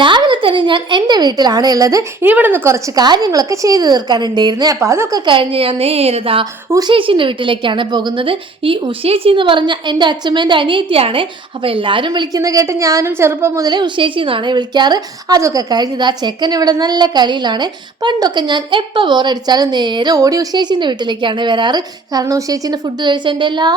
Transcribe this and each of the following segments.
രാവിലെ തന്നെ ഞാൻ എൻ്റെ വീട്ടിലാണ് ഉള്ളത്. ഇവിടുന്ന് കുറച്ച് കാര്യങ്ങളൊക്കെ ചെയ്തു തീർക്കാനുണ്ടായിരുന്നേ. അപ്പോൾ അതൊക്കെ കഴിഞ്ഞ് ഞാൻ നേരതാ ഉഷേച്ചിൻ്റെ വീട്ടിലേക്കാണ് പോകുന്നത്. ഈ ഉഷേച്ചി എന്ന് പറഞ്ഞാൽ എൻ്റെ അച്ഛമ്മേൻ്റെ അനിയത്തിയാണ്. അപ്പോൾ എല്ലാവരും വിളിക്കുന്ന കേട്ട് ഞാനും ചെറുപ്പം മുതലേ ഉഷേച്ചി എന്നാണ് വിളിക്കാറ്. അതൊക്കെ കഴിഞ്ഞതാ ചെക്കൻ ഇവിടെ നല്ല കളിയിലാണ്. പണ്ടൊക്കെ ഞാൻ എപ്പോൾ ബോറടിച്ചാലും നേരെ ഓടി ഉഷേച്ചിൻ്റെ വീട്ടിലേക്കാണ് വരാറ്. കാരണം ഉഷേച്ചിൻ്റെ ഫുഡ് കഴിച്ചാൽ എൻ്റെ എല്ലാ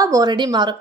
ബോറടിയും മാറും.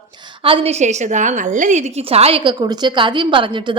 അതിനുശേഷം ഇതാ നല്ല രീതിക്ക് ചായയൊക്കെ കുടിച്ച് കഥയും പറഞ്ഞിട്ട്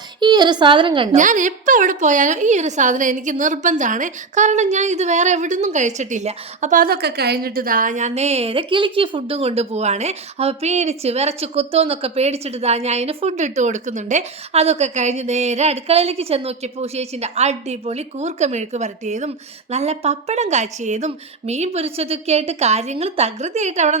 ഈ ഒരു സാധനം കണ്ടു. ഞാൻ എപ്പോൾ എവിടെ പോയാലും ഈ ഒരു സാധനം എനിക്ക് നിർബന്ധമാണ്. കാരണം ഞാൻ ഇത് വേറെ എവിടെ നിന്നും കഴിച്ചിട്ടില്ല. അപ്പോൾ അതൊക്കെ കഴിഞ്ഞിട്ട് ഞാൻ നേരെ കിളിക്ക് ഫുഡും കൊണ്ടുപോവാണ്. അപ്പോൾ പേടിച്ച് വിറച്ച് കുത്തോന്നൊക്കെ പേടിച്ചിട്ട് ഞാൻ അതിന് ഫുഡ് ഇട്ട് കൊടുക്കുന്നുണ്ട്. അതൊക്കെ കഴിഞ്ഞ് നേരെ അടുക്കളയിലേക്ക് ചെന്ന് നോക്കിയപ്പോൾ ഉഷേച്ചിൻ്റെ അടിപൊളി കൂർക്ക മെഴുക്ക് വരട്ടിയതും നല്ല പപ്പടം കാച്ചിയതും മീൻ പൊരിച്ചതൊക്കെ ആയിട്ട് കാര്യങ്ങൾ തകൃതിയായിട്ട് അവിടെ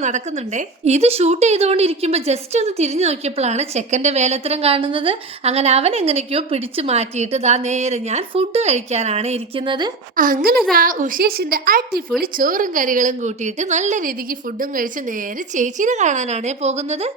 നടക്കുന്നുണ്ട്. ഇത് ഷൂട്ട് ചെയ്തുകൊണ്ടിരിക്കുമ്പോൾ ജസ്റ്റ് ഒന്ന് തിരിഞ്ഞു നോക്കിയപ്പോഴാണ് ചെക്കൻ്റെ വേലത്തരം കാണുന്നത്. അങ്ങനെ അവൻ എങ്ങനെയൊക്കെയോ പിടിച്ചു മാറ്റിയിട്ട് നേരെ ഞാൻ ഫുഡ് കഴിക്കാനാണ് ഇരിക്കുന്നത്. അങ്ങനെ ഉഷേഷിന്റെ അടിപൊളി ചോറും കറികളും കൂട്ടിയിട്ട് നല്ല രീതിക്ക് ഫുഡും കഴിച്ച് നേരെ ചേച്ചീനെ കാണാനാണ് പോകുന്നത്.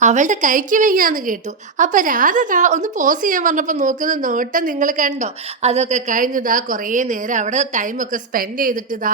അവളുടെ കൈക്ക് വയ്യാന്ന് കേട്ടു. അപ്പൊ രാധ ഒന്ന് പോസ് ചെയ്യാൻ പറഞ്ഞപ്പോൾ നോക്കുന്ന നോട്ടം നിങ്ങൾ കണ്ടോ? അതൊക്കെ കഴിഞ്ഞതാ കുറേ നേരം അവിടെ ടൈമൊക്കെ സ്പെൻഡ് ചെയ്തിട്ട്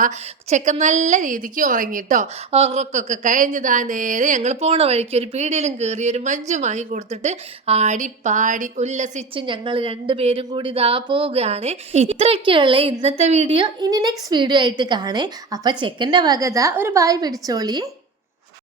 ചെക്കൻ നല്ല രീതിക്ക് ഉറങ്ങിട്ടോ. ഉറക്കൊക്കെ കഴിഞ്ഞതാ നേരെ ഞങ്ങൾ പോണ വഴിക്ക് ഒരു പീടിയിലും കയറി ഒരു മജ്ജ് വാങ്ങി കൊടുത്തിട്ട് ആടി പാടി ഉല്ലസിച്ച് ഞങ്ങൾ രണ്ടുപേരും കൂടി പോവുകയാണ്. ഇത്രയൊക്കെയുള്ള ഇന്നത്തെ വീഡിയോ. ഇനി നെക്സ്റ്റ് വീഡിയോ ആയിട്ട് കാണേ. അപ്പൊ ചെക്കൻ്റെ വക ഒരു ബായ് പിടിച്ചോളി.